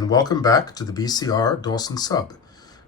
and welcome back to the BCR Dawson Sub.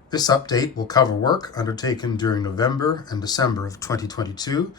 This update will cover work undertaken during November and December of 2022,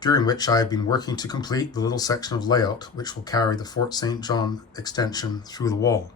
during which I have been working to complete the little section of layout which will carry the Fort St. John extension through the wall.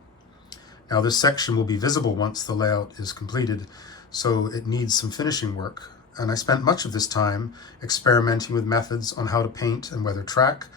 Now this section will be visible once the layout is completed, so it needs some finishing work, and I spent much of this time experimenting with methods on how to paint and weather track,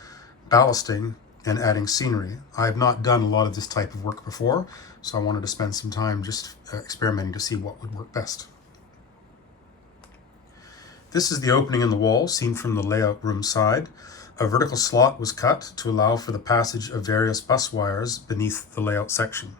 ballasting, and adding scenery. I have not done a lot of this type of work before, so I wanted to spend some time just experimenting to see what would work best. This is the opening in the wall seen from the layout room side. A vertical slot was cut to allow for the passage of various bus wires beneath the layout section.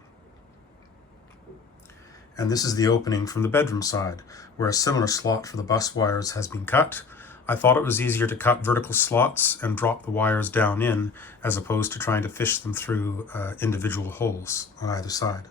And this is the opening from the bedroom side, where a similar slot for the bus wires has been cut. I thought it was easier to cut vertical slots and drop the wires down in, as opposed to trying to fish them through individual holes on either side.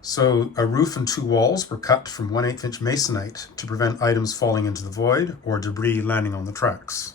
So a roof and two walls were cut from 1/8 inch masonite to prevent items falling into the void or debris landing on the tracks.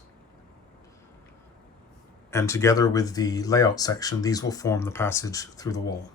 And together with the layout section, these will form the passage through the wall.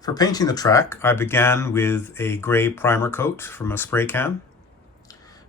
For painting the track, I began with a gray primer coat from a spray can.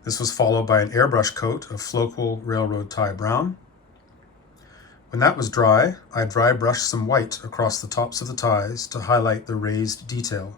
This was followed by an airbrush coat of Flocal Railroad Tie Brown. When that was dry, I dry brushed some white across the tops of the ties to highlight the raised detail.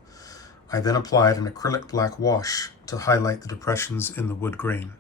I then applied an acrylic black wash to highlight the depressions in the wood grain.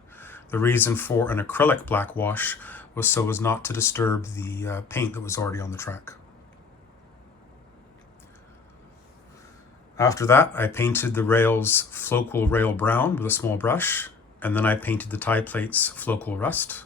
The reason for an acrylic black wash was so as not to disturb the paint that was already on the track. After that, I painted the rails Flocal Rail Brown with a small brush, and then I painted the tie plates Flocal Rust.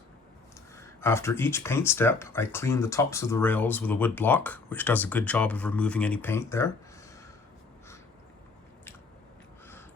After each paint step, I cleaned the tops of the rails with a wood block, which does a good job of removing any paint there.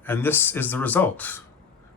And this is the result,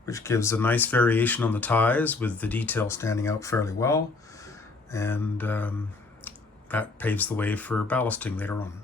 which gives a nice variation on the ties with the detail standing out fairly well, and that paves the way for ballasting later on.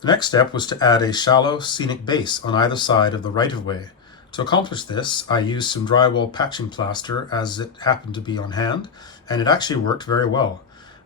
The next step was to add a shallow scenic base on either side of the right-of-way. To accomplish this, I used some drywall patching plaster as it happened to be on hand, and it actually worked very well.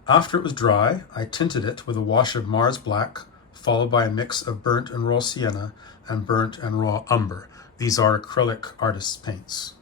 After it was dry, I tinted it with a wash of Mars Black, followed by a mix of burnt and raw sienna and burnt and raw umber. These are acrylic artist's paints.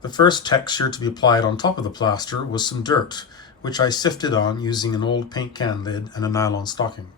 The first texture to be applied on top of the plaster was some dirt, which I sifted on using an old paint can lid and a nylon stocking.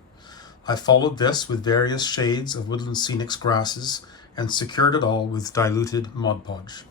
I followed this with various shades of Woodland Scenic's grasses and secured it all with diluted Mod Podge.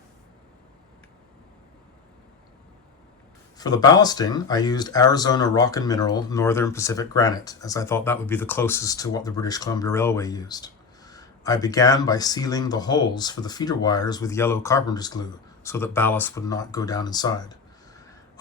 For the ballasting, I used Arizona Rock and Mineral Northern Pacific Granite, as I thought that would be the closest to what the British Columbia Railway used. I began by sealing the holes for the feeder wires with yellow carpenter's glue so that ballast would not go down inside.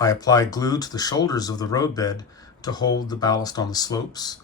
I applied glue to the shoulders of the roadbed to hold the ballast on the slopes.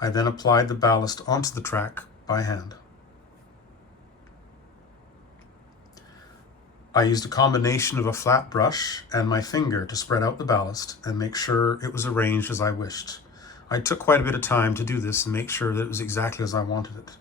I then applied the ballast onto the track by hand. I used a combination of a flat brush and my finger to spread out the ballast and make sure it was arranged as I wished. I took quite a bit of time to do this and make sure that it was exactly as I wanted it.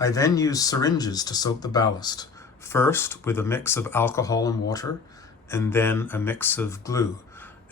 I then used syringes to soak the ballast, first with a mix of alcohol and water, and then a mix of glue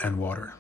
and water.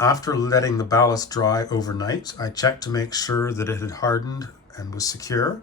After letting the ballast dry overnight, I checked to make sure that it had hardened and was secure,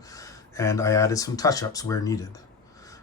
and I added some touch-ups where needed.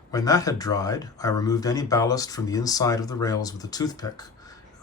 When that had dried, I removed any ballast from the inside of the rails with a toothpick.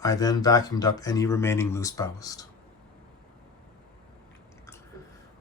I then vacuumed up any remaining loose ballast.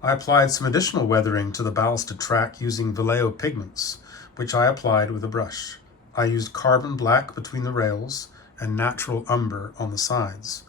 I applied some additional weathering to the ballasted track using Vallejo pigments, which I applied with a brush. I used carbon black between the rails and natural umber on the sides.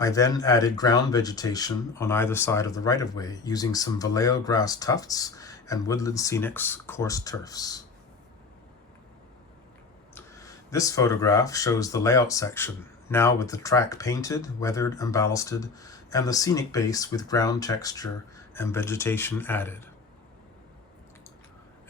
I then added ground vegetation on either side of the right-of-way using some Vallejo grass tufts and Woodland Scenic's coarse turfs. This photograph shows the layout section, now with the track painted, weathered, and ballasted, and the scenic base with ground texture and vegetation added.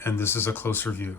And this is a closer view.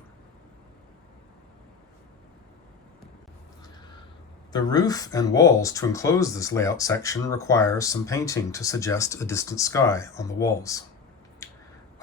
The roof and walls to enclose this layout section require some painting to suggest a distant sky on the walls.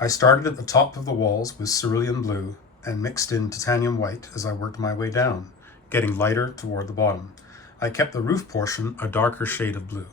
I started at the top of the walls with cerulean blue and mixed in titanium white as I worked my way down, getting lighter toward the bottom. I kept the roof portion a darker shade of blue.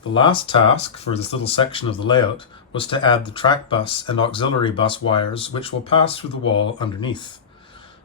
The last task for this little section of the layout was to add the track bus and auxiliary bus wires which will pass through the wall underneath.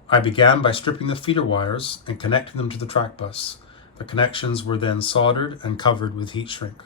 I began by stripping the feeder wires and connecting them to the track bus. The connections were then soldered and covered with heat shrink.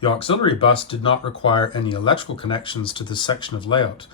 The auxiliary bus did not require any electrical connections to this section of layout,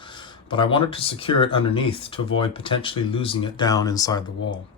but I wanted to secure it underneath to avoid potentially losing it down inside the wall.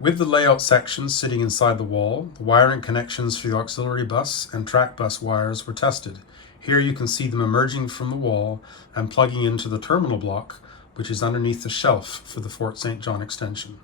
With the layout section sitting inside the wall, the wiring connections for the auxiliary bus and track bus wires were tested. Here you can see them emerging from the wall and plugging into the terminal block, which is underneath the shelf for the Fort St. John extension.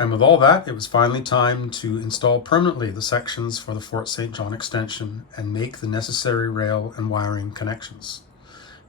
And with all that, it was finally time to install permanently the sections for the Fort St. John extension and make the necessary rail and wiring connections.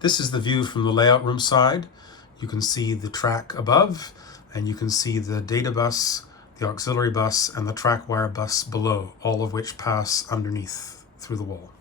This is the view from the layout room side. You can see the track above, and you can see the data bus, the auxiliary bus, and the track wire bus below, all of which pass underneath through the wall.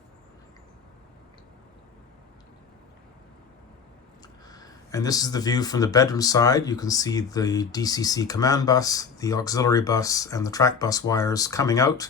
And this is the view from the bedroom side. You can see the DCC command bus, the auxiliary bus, and the track bus wires coming out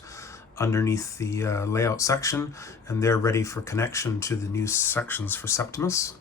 underneath the layout section, and they're ready for connection to the new sections for Septimus.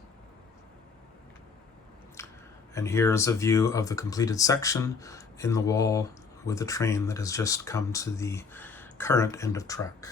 And here is a view of the completed section in the wall with the train that has just come to the current end of track.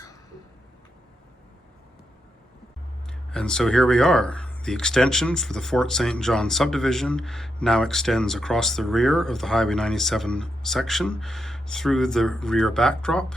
And so here we are. The extension for the Fort St. John subdivision now extends across the rear of the Highway 97 section through the rear backdrop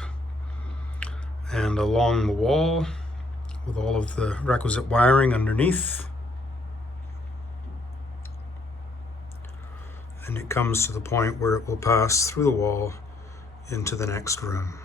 and along the wall with all of the requisite wiring underneath. And it comes to the point where it will pass through the wall into the next room.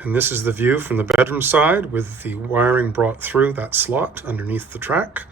And this is the view from the bedroom side with the wiring brought through that slot underneath the track.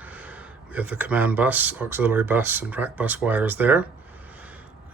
We have the command bus, auxiliary bus, and track bus wires there.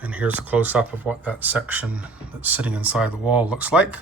And here's a close-up of what that section that's sitting inside the wall looks like.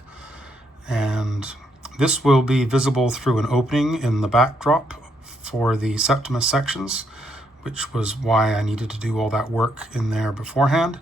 And this will be visible through an opening in the backdrop for the Septimus sections, which was why I needed to do all that work in there beforehand.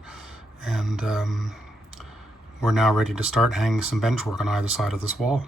And we're now ready to start hanging some bench work on either side of this wall.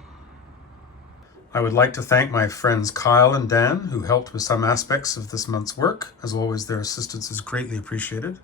I would like to thank my friends Kyle and Dan, who helped with some aspects of this month's work. As always, their assistance is greatly appreciated.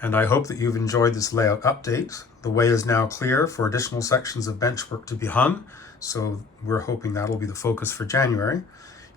And I hope that you've enjoyed this layout update. The way is now clear for additional sections of bench work to be hung, so we're hoping that'll be the focus for January.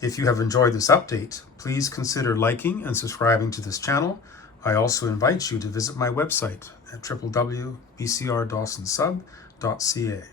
If you have enjoyed this update, please consider liking and subscribing to this channel. I also invite you to visit my website at www.bcrdawsonsub.ca.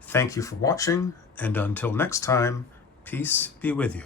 Thank you for watching, and until next time, peace be with you.